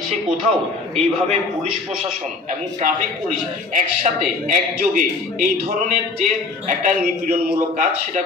দেশে কোথাও এইভাবে পুলিশ প্রশাসন এবং ট্রাফিক পুলিশ একসাথে একযোগে এই ধরনের যে একটা নিপীড়নমূলক কাজ সেটা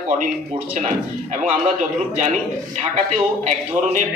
করছে না। এবং আমরা যতটুকু জানি ঢাকাতেও এক ধরনের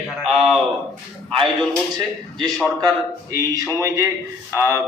আয়োজন হচ্ছে, যে সরকার এই সময় যে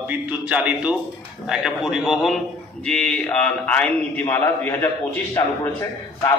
বিদ্যুৎ চালিত একটা পরিবহন যে আইন নীতিমালা 2025 চালু করেছে, তার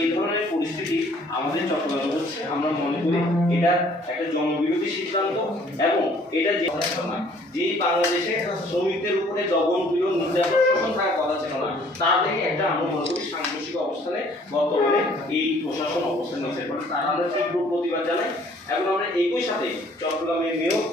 এই ধরনের পরিস্থিতি আমাদের চট্টগ্রামে হচ্ছে। আমরা মনে করি এটা একটা জনবিরোধী সিদ্ধান্ত এবং এটা যেই বাংলাদেশে শ্রমিকদের উপরে দমন পীড়ন নির্যাতন শোষণ থাকার কথা ছিল না, তার থেকে একটা আমরা মনে করি সাংঘর্ষিক অবস্থানে বর্তমানে এই প্রশাসন অবস্থান নিতে পারে, তার আমরা তীব্র প্রতিবাদ জানাই। এবং আমরা একই সাথে চট্টগ্রামের মেয়র,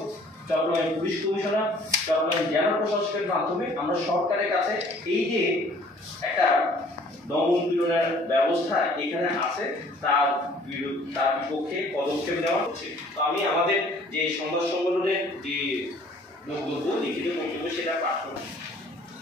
চট্টগ্রামের পুলিশ কমিশনার, চট্টগ্রামের জেলা প্রশাসকের মাধ্যমে আমরা সরকারের কাছে এই যে একটা দমন পীড়নের ব্যবস্থা এখানে আছে তার বিপক্ষে পদক্ষেপ নেওয়া হচ্ছে। তো আমি আমাদের যে সংবাদ সম্মেলনের যে বক্তব্য লিখিত বক্তব্য সেটা পাঠ করব।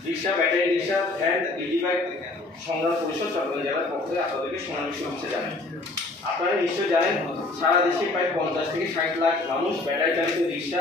রিক্সা, ব্যাটারি রিক্সা, ভ্যান, ইজিবাইক সংগ্রাম পরিষদ চট্টগ্রাম জেলার পক্ষ থেকে আপনাদেরকে সোনালী শুভেচ্ছা জানাই। আপনারা নিশ্চয় জানেন সারা দেশে প্রায় 50 থেকে 60 লাখ মানুষ ব্যাটারি চালিত রিক্সা,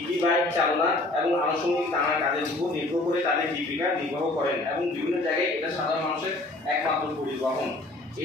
ইজিবাইক চালনা এবং আনুষঙ্গিক নানা কাজের উপর নির্ভর করে তাদের জীবিকা নির্বাহ করেন এবং বিভিন্ন জায়গায় এটা সাধারণ মানুষের একমাত্র পরিবহন।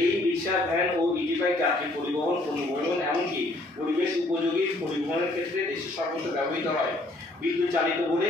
এই রিক্সা, ভ্যান ও ইজিবাইক যাত্রী পরিবহন, পরিবহন এমনকি পরিবেশ উপযোগী পরিবহনের ক্ষেত্রে দেশে সর্বত্র ব্যবহৃত হয়। বিদ্যুৎ চালিত বলে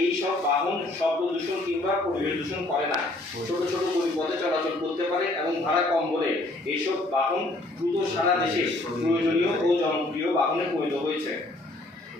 এই সব বাহন শব্দ দূষণ কিংবা পরিবেশ দূষণ করে না, ছোট ছোট পরিপথে চলাচল করতে পারে এবং ভাড়া কম বলে এইসব বাহন দ্রুত সারা দেশে প্রয়োজনীয় ও জনপ্রিয় বাহনে পরিণত হয়েছে।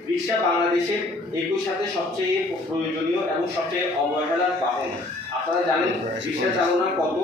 রিক্সা বাংলাদেশের একই সাথে সবচেয়ে প্রয়োজনীয় এবং সবচেয়ে অবহেলার বাহন। আপনারা জানেন রিক্সা চালনা কত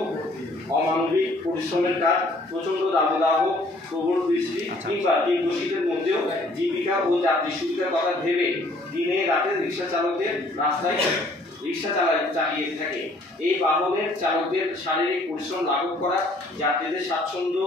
অমানবিক পরিশ্রমের কাজ। প্রচন্ড দাবদাহ, প্রবল বৃষ্টি কিংবা তীব্র শীতের মধ্যেও জীবিকা ও যাত্রী সুবিধার কথা ভেবে দিনে রাতে রিক্সা চালকদের রাস্তায় রিক্সা চালিয়ে থাকে। এই বাহনের চালকদের শারীরিক পরিশ্রম লাঘব করা, যাত্রীদের স্বাচ্ছন্দ্য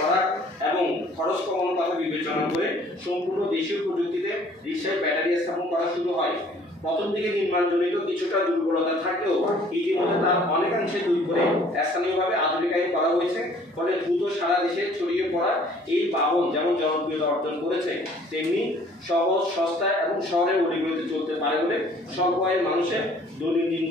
করা এবং খরচ কমানোর কথা বিবেচনা করে সম্পূর্ণ দেশীয় প্রযুক্তিতে রিক্সায় ব্যাটারি স্থাপন করা শুরু হয়। প্রথম দিকে নির্মাণজনিত কিছুটা দুর্বলতা থাকলেও ইতিমধ্যে তার অনেকাংশে দূর করে স্থানীয়ভাবে আধুনিকায়ন করা হয়েছে। ফলে দ্রুত সারা দেশে ছড়িয়ে পড়া এই বাহন যেমন জনপ্রিয়তা অর্জন করেছে, তেমনি সহজ, সস্তা এবং শহরে অলিগলিতে চলতে পারে বলে স্বল্প আয়ের মানুষের দৈনন্দিন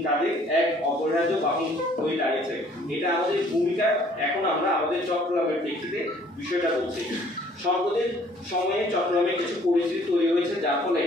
কাজে এক অপরিহার্য বাহন হয়ে দাঁড়িয়েছে। এটা আমাদের ভূমিকা। এখন আমরা আমাদের চট্টগ্রামের প্রেক্ষিতে বিষয়টা বলছি। সাম্প্রতিক সময়ে চট্টগ্রামে কিছু পরিস্থিতি তৈরি হয়েছে, যার ফলে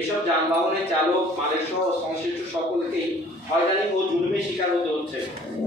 এসব যানবাহনের চালক, মালিক সহ সংশ্লিষ্ট সকলকেই হয়রানি ও জুলুমের শিকার হতে হচ্ছে।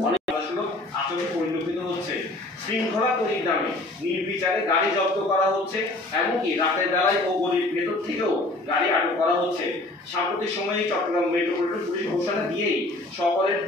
অনেক আচরণ পরিলক্ষিত হচ্ছে। শৃঙ্খলা পরিগ্রামে নির্বিচারে গাড়ি জব্দ করা হচ্ছে, এমনকি রাতের বেলায় ও গলির ভেতর থেকেও গাড়ি আটক করা হচ্ছে। সাম্প্রতিক সময়ে চট্টগ্রাম মেট্রোপলিটন পুলিশ ঘোষণা দিয়েই শহরের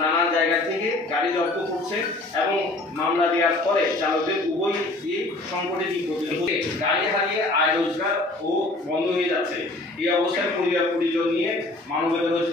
নানা জায়গা থেকে গাড়ি জব্দ করছে এবং মামলা দেওয়ার পরে চালকদের উভয় দিয়ে সংকটে হচ্ছে। গাড়ি হারিয়ে আয় রোজগার ও বন্ধ হয়ে যাচ্ছে। এই অবস্থায় পরিবার পরিজন নিয়ে মানবেতর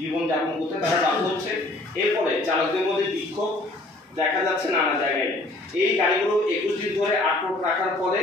জীবন যাপন করতে তারা বাধ্য হচ্ছে। এরপরে চালকদের মধ্যে বিক্ষোভ দেখা যাচ্ছে নানা জায়গায়। এই গাড়িগুলো 21 দিন ধরে আটক রাখার পরে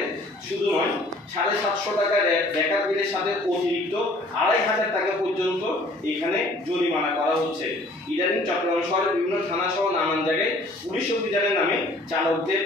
শুধু নয়, 750 টাকা রেকার বিলের সাথে অতিরিক্ত 2500 টাকা পর্যন্ত এখানে জরিমানা করা হচ্ছে। ইদানিং চট্টগ্রাম শহরের বিভিন্ন থানা সহ নানান জায়গায় পুলিশ অভিযানের নামে চালকদের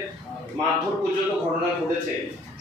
মারধর পর্যন্ত ঘটনা ঘটেছে।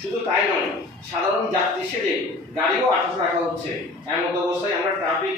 শুধু তাই নয়, সাধারণ যাত্রী সেজে গাড়িও আটক রাখা হচ্ছে। এমন অবস্থায় আমরা ট্রাফিক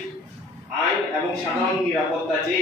আইন এবং সাধারণ নিরাপত্তা যে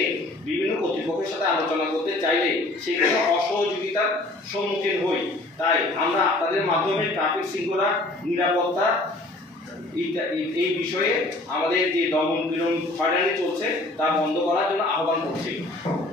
বিভিন্ন কর্তৃপক্ষের সাথে আলোচনা করতে চাইলে সেখানে অসহযোগিতার সম্মুখীন হই। তাই আমরা আপনাদের মাধ্যমে ট্রাফিক শৃঙ্খলা, নিরাপত্তা এই বিষয়ে আমাদের যে দমন পীড়ন হয়রানি চলছে তা বন্ধ করার জন্য আহ্বান করছি।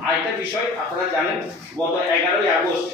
আরেকটা বিষয় আপনারা জানেন, গত 11ই August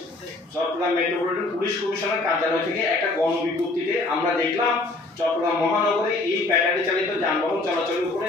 Chattogram metropolitan police commissioner কার্যালয় থেকে একটা গণবিজ্ঞপ্তিতে আমরা দেখলাম চট্টগ্রাম মহানগরে এই ব্যাটারি চালিত যানবাহন চলাচলের উপরে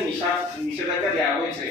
নিষেধাজ্ঞা দেওয়া হয়েছে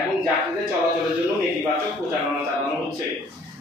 এবং যাত্রীদের চলাচলের জন্য নেতিবাচক প্রচারণা চালানো হচ্ছে।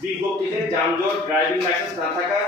বিজ্ঞপ্তিতে যানজট, ড্রাইভিং লাইসেন্স না থাকা,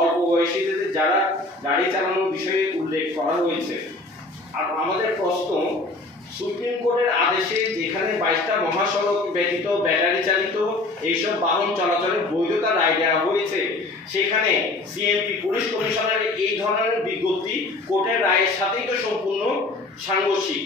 অল্প বয়সীদের যারা গাড়ি চালানোর বিষয়ে উল্লেখ করা হয়েছে। আর আমাদের প্রশ্ন, সুপ্রিম কোর্টের আদেশে যেখানে 22টা মহাসড়ক ব্যতীত ব্যাটারি চালিত এইসব বাহন চলাচলের বৈধতা রায় দেওয়া হয়েছে, সেখানে সিএমপি পুলিশ কমিশনার এই ধরনের বিজ্ঞপ্তি কোর্টের রায়ের সাথেই তো সম্পূর্ণ সাংঘর্ষিক।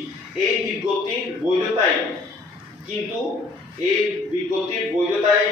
এই বিজ্ঞপ্তির বৈধতাই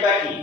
বা কি?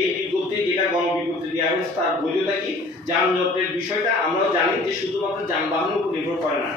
এই বিজ্ঞপ্তি যেটা গণবিজ্ঞপ্তি দেওয়া হয়েছে তার বৈধতা কি? যানজটের বিষয়টা আমরাও জানি যে শুধুমাত্র যানবাহনের উপর নির্ভর করে না,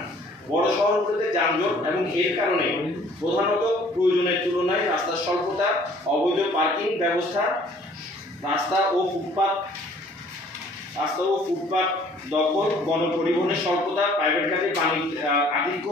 বড় শহরগুলোতে যানজট এবং এর কারণে প্রধানত প্রয়োজনের তুলনায় রাস্তার স্বল্পতা, অবৈধ পার্কিং ব্যবস্থা, রাস্তা ও ফুটপাত দখল, গণপরিবহনের স্বল্পতা, প্রাইভেট গাড়ির আধিক্য,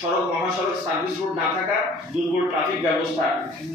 সড়ক মহাসড়ক সার্ভিস রোড না থাকা, দুর্বল ট্রাফিক ব্যবস্থা।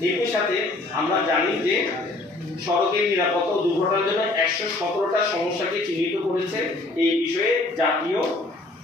একই সাথে আমরা জানি যে সড়কের নিরাপত্তা ও দুর্ঘটনার জন্য 117টা সমস্যাকে চিহ্নিত করেছে এই বিষয়ে জাতীয়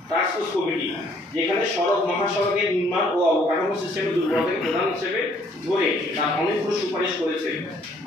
টাস্কফোর্স কমিটি, যেখানে সড়ক মহাসড়কের নির্মাণ ও অবকাঠামো সিস্টেমের দুর্বলতাকে প্রধান হিসেবে ধরে তার অনেকগুলো সুপারিশ করেছে।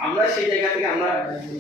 আমরা সেই জায়গা থেকে আমরা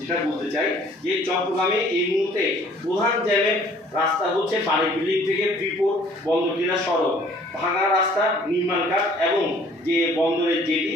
যেটা বলতে চাই যে চট্টগ্রামে এই মুহূর্তে প্রধান জ্যামের রাস্তা হচ্ছে বাড়িবিলি থেকে ফ্রিপোর্ট বন্দরটিলা সড়ক, ভাঙা রাস্তা, নির্মাণ কাজ এবং যে বন্দরের জেটি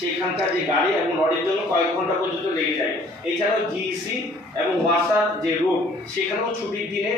সেখানকার যে গাড়ি এবং লরির জন্য কয়েক ঘন্টা পর্যন্ত লেগে যায়। এছাড়াও জিইসি এবং ওয়াসার যে রোড সেখানেও ছুটির দিনে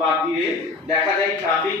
বাদ দিয়ে দেখা যায় ট্রাফিক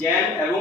জ্যাম এবং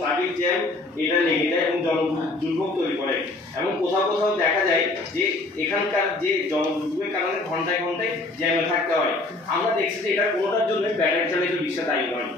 ট্রাফিক জ্যাম এটা লেগে যায় এবং জনদুর্ভোগ তৈরি করে। এবং কোথাও কোথাও দেখা যায় যে এখানকার যে জনদুর্ভোগের কারণে ঘন্টায় ঘন্টায় জ্যামে থাকতে হয়। আমরা দেখছি যে এটা কোনোটার জন্য ব্যাটারি চালিত রিক্সা দায়ী নয়,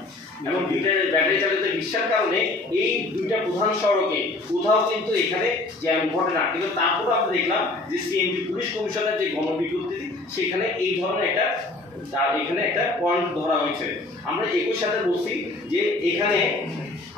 এবং ব্যাটারি চালিত রিক্সার কারণে এই দুইটা প্রধান সড়কে কোথাও কিন্তু এখানে জ্যাম ঘটে না। কিন্তু তারপরে আমরা দেখলাম যে সিএমপি পুলিশ কমিশনার যে গণবিজ্ঞপ্তি সেখানে এই ধরনের একটা পয়েন্ট ধরা হয়েছে। আমরা একই সাথে বলছি যে এখানে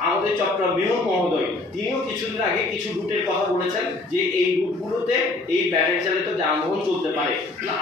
আমাদের চট্টগ্রাম মেয়র মহোদয় তিনিও কিছুদিন আগে কিছু রুটের কথা বলেছেন যে এই রুটগুলোতে এই ব্যাটারি চালিত যানবাহন চলতে পারে।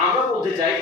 আমরা বলতে চাই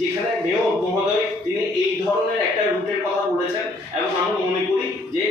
যেখানে মেয়র মহোদয় তিনি এই ধরনের একটা রুটের কথা বলেছেন এবং আমরা মনে করি যে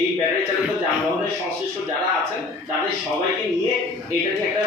এই ব্যাটারি চালিত যানবাহনের সংশ্লিষ্ট যারা আছেন তাদের সবাইকে নিয়ে এটা নিয়ে একটা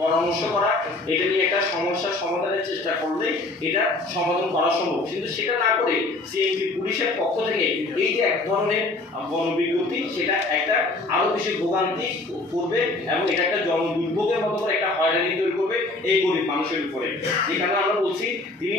পরামর্শ করা, এটা নিয়ে একটা সমস্যার সমাধানের চেষ্টা করলে এটা সমাধান করা সম্ভব। কিন্তু সেটা না করে সিএমপি পুলিশের পক্ষ থেকে এই যে এক ধরনের গণবিজ্ঞপ্তি সেটা একটা আরো বেশি ভোগান্তি করবে এবং এটা একটা জনদুর্ভোগের মতো করে একটা হয়রানি তৈরি করবে এই গরিব মানুষের উপরে। যেখানে আমরা বলছি তিনি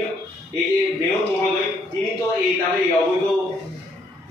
এই যে মেয়র মহোদয় তিনি তো তাহলে এই অবৈধ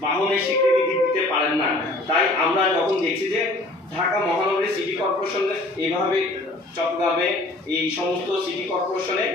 বাহনের স্বীকৃতি দিতে পারেন না। তাই আমরা যখন দেখছি যে ঢাকা মহানগরী সিটি কর্পোরেশন এইভাবে চট্টগ্রামে এই সমস্ত সিটি কর্পোরেশনে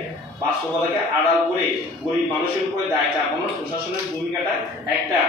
বাস্তবতাকে আড়াল করে গরিব মানুষের উপরে দায় চাপানোর প্রশাসনের ভূমিকাটা একটা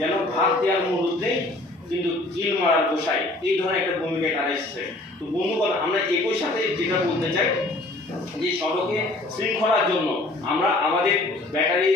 যেন ভাত দেওয়ার মুহূর্তে কিন্তু কিল মারার গোসাই এই ধরনের একটা ভূমিকা তারা এসেছে। তো বন্ধুগণ, আমরা একই সাথে যেটা বলতে চাই যে সড়কে শৃঙ্খলার জন্য আমরা আমাদের ব্যাটারি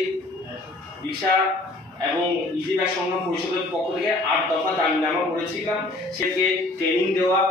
রিক্সা এবং ইজি ব্যাগ সংগ্রাম পরিষদের পক্ষ থেকে 8 দফা দাবিনামা করেছিলাম। সেটাকে ট্রেনিং দেওয়া,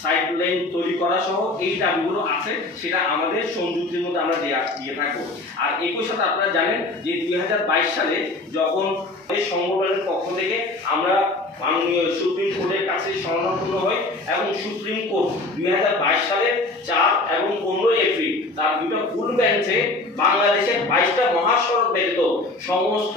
সাইড লাইন তৈরি করা সহ এই দাবিগুলো আছে, সেটা আমাদের সংযুক্তির মধ্যে আমরা দিয়ে থাকবো। আর একই সাথে আপনারা জানেন যে 2022 সালে যখন এই সংগঠনের পক্ষ থেকে আমরা মাননীয় সুপ্রিম কোর্টের কাছে শরণাপন্ন হয় এবং সুপ্রিম কোর্ট 2022 সালে 4 এবং 15 এপ্রিল তার দুটো ফুল বেঞ্চে বাংলাদেশের 22টা মহাসড়ক ব্যতীত সমস্ত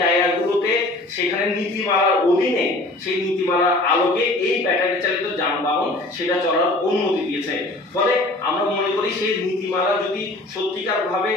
জায়গাগুলোতে সেখানে নীতিমালার অধীনে সেই নীতিমালার আলোকে এই ব্যাটারি চালিত যানবাহন সেটা চলার অনুমতি দিয়েছে। ফলে আমরা মনে করি সেই নীতিমালা যদি সত্যিকারভাবে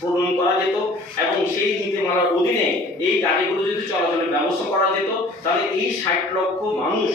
প্রণয়ন করা যেত এবং সেই নীতিমালার অধীনে এই গাড়িগুলো যদি চলাচলের ব্যবস্থা করা যেত, তাহলে এই 60 লক্ষ মানুষ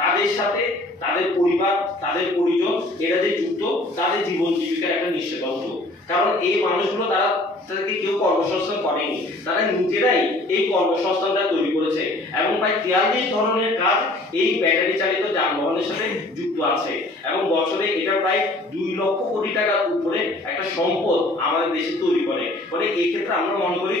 তাদের সাথে তাদের পরিবার, তাদের পরিজন এরা যে যুক্ত, তাদের জীবন জীবিকার একটা নিশ্চয়তা হতো। কারণ এই মানুষগুলো তাদেরকে কেউ কর্মসংস্থান করেনি, তারা নিজেরাই এই কর্মসংস্থানটা তৈরি করেছে এবং প্রায় 43 ধরনের কাজ এই ব্যাটারি চালিত যানবাহনের সাথে যুক্ত আছে এবং বছরে এটা প্রায় 2 লক্ষ কোটি টাকার উপরে একটা সম্পদ আমাদের দেশে তৈরি করে। ফলে এই ক্ষেত্রে আমরা মনে করি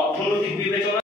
অর্থনৈতিক বিবেচনা